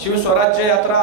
शिवस्वराज्य यात्रा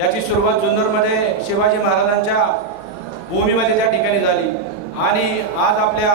याची सुरुवात जुन्नरमध्ये शिवाजी महाराजांच्या भूमीमध्ये त्या ठिकाणी झाली आणि आज आपल्या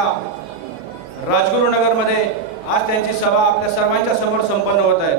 राजगुरुनगरमध्ये आज त्यांची सभा आपल्या सर्वांच्या समोर संपन्न होत आहे।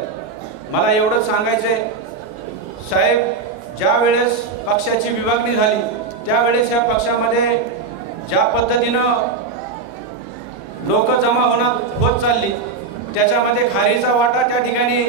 मला एवढंच सांगायचंय साहेब, ज्या वेळेस पक्षाची विभागणी झाली त्यावेळेस या पक्षामध्ये ज्या पद्धतीनं लोक जमा होत चालली त्याच्यामध्ये खारीचा वाटा त्या ठिकाणी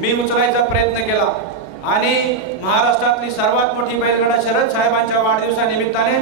मी उचलायचा प्रयत्न केला आणि महाराष्ट्रातली सर्वात मोठी बैलगाडा शर्यत साहेबांच्या वाढदिवसानिमित्ताने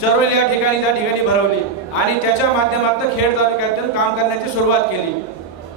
चरवली या ठिकाणी त्या ठिकाणी भरवली आणि त्याच्या माध्यमातून खेड तालुक्यातून काम करण्याची सुरुवात केली।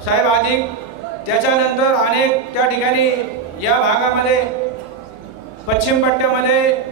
साहेब अधिक त्याच्यानंतर अनेक त्या ठिकाणी या भागामध्ये पश्चिम पट्ट्यामध्ये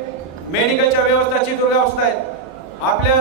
मेडिकलच्या व्यवस्थेची दुरावस्था आहे। आपल्या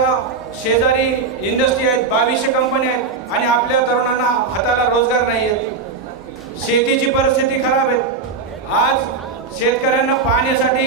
शेजारी इंडस्ट्री आहेत, 2200 कंपन्या आहेत आणि आपल्या तरुणांना हाताला रोजगार नाही आहे। शेतीची परिस्थिती खराब आहे। आज शेतकऱ्यांना पाण्यासाठी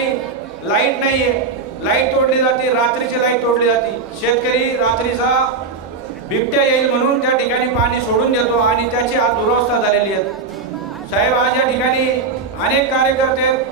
लाईट नाही आहे, लाईट तोडली जाते, रात्रीची लाईट तोडली जाते। शेतकरी रात्रीचा बिबट्या येईल म्हणून त्या ठिकाणी पाणी सोडून देतो आणि त्याची आज दुरावस्था झालेली आहे। साहेब आज या ठिकाणी अनेक कार्यकर्ते आहेत,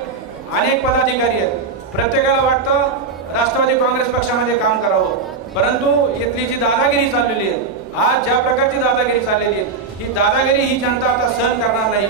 अनेक पदाधिकारी आहेत, प्रत्येकाला वाटतं राष्ट्रवादी काँग्रेस पक्षामध्ये काम करावं, परंतु इथली जी दादागिरी चाललेली आहे, आज ज्या प्रकारची दादागिरी चाललेली आहे ही दादागिरी ही जनता आता सहन करणार नाही।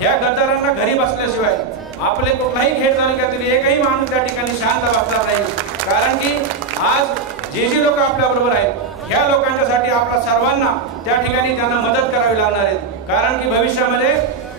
ह्या गद्दारांना घरी बसल्याशिवाय आपले कुठलाही खेड तालुक्यातील एकही माणूस त्या ठिकाणी शांत बसणार नाही, कारण की आज जे लोक आपल्या बरोबर आहेत ह्या लोकांच्यासाठी आपल्या सर्वांना त्या ठिकाणी त्यांना मदत करावी लागणार आहे, कारण की भविष्यामध्ये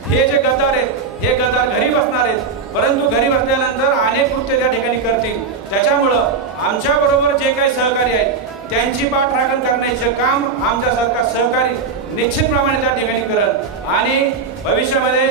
हे जे गद्दार आहेत हे गद्दार घरी बसणार आहेत, परंतु घरी बसल्यानंतर अनेक कृत्य त्या ठिकाणी करतील। त्याच्यामुळं आमच्या बरोबर जे काही सहकारी आहेत त्यांची पाठराखण करण्याचे काम आमच्यासारखा सहकारी निश्चितप्रमाणे त्या ठिकाणी करत आणि भविष्यामध्ये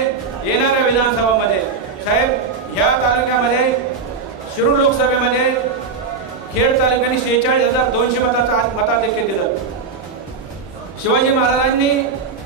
येणाऱ्या विधानसभामध्ये साहेब ह्या तालुक्यामध्ये शिरूर लोकसभेमध्ये खेड तालुक्याने 46,200 मताधिक्य दिलं। शिवाजी महाराजांनी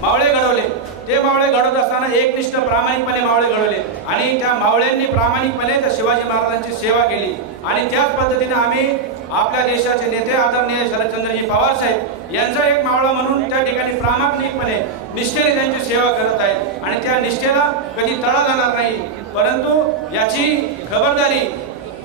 मावळे घडवले, ते मावळे घडवत असताना एकनिष्ठ प्रामाणिकपणे मावळे घडवले आणि त्या मावळ्यांनी प्रामाणिकपणे त्या शिवाजी महाराजांची सेवा केली आणि त्याच पद्धतीने आम्ही आपल्या देशाचे नेते आदरणीय शरदचंद्रजी पवार साहेब यांचा एक मावळा म्हणून त्या ठिकाणी प्रामाणिकपणे निष्ठेने त्यांची सेवा करत आहे आणि त्या निष्ठेला कधी तडा जाणार नाही, परंतु याची खबरदारी,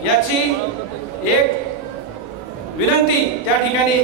याची एक विनंती त्या ठिकाणी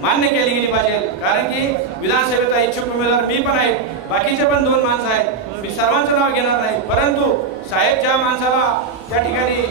मान्य केली गेली पाहिजे, कारण की विधानसभेचा इच्छुक उमेदवार मी पण आहे, बाकीचे पण 2 माणसं आहेत, मी सर्वांचं नाव घेणार नाही, परंतु साहेब ज्या माणसाला त्या ठिकाणी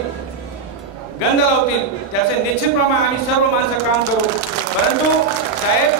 गंध लावतील त्याचे निश्चितप्रमाणे आम्ही सर्व माणसं काम करू, परंतु साहेब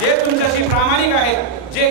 जे तुमच्याशी प्रामाणिक आहेत, जे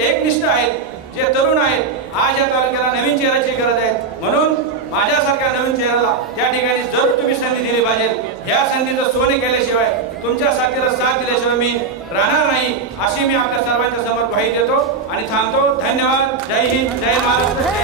एकनिष्ठ आहेत, जे तरुण आहेत, आज या तालुक्याला नवीन चेहऱ्याची गरज आहे, म्हणून माझ्यासारख्या नवीन चेहऱ्याला त्या ठिकाणी जर तुम्ही संधी दिली पाहिजे, ह्या संधीचं सोने केल्याशिवाय तुमच्या साथीला साथ दिल्याशिवाय मी राहणार नाही अशी मी आपल्या सर्वांच्या समोर ग्वाही देतो आणि थांबतो। धन्यवाद। जय हिंद, जय महाराष्ट्र।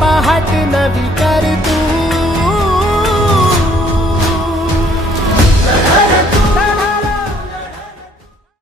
पहाट नवी कर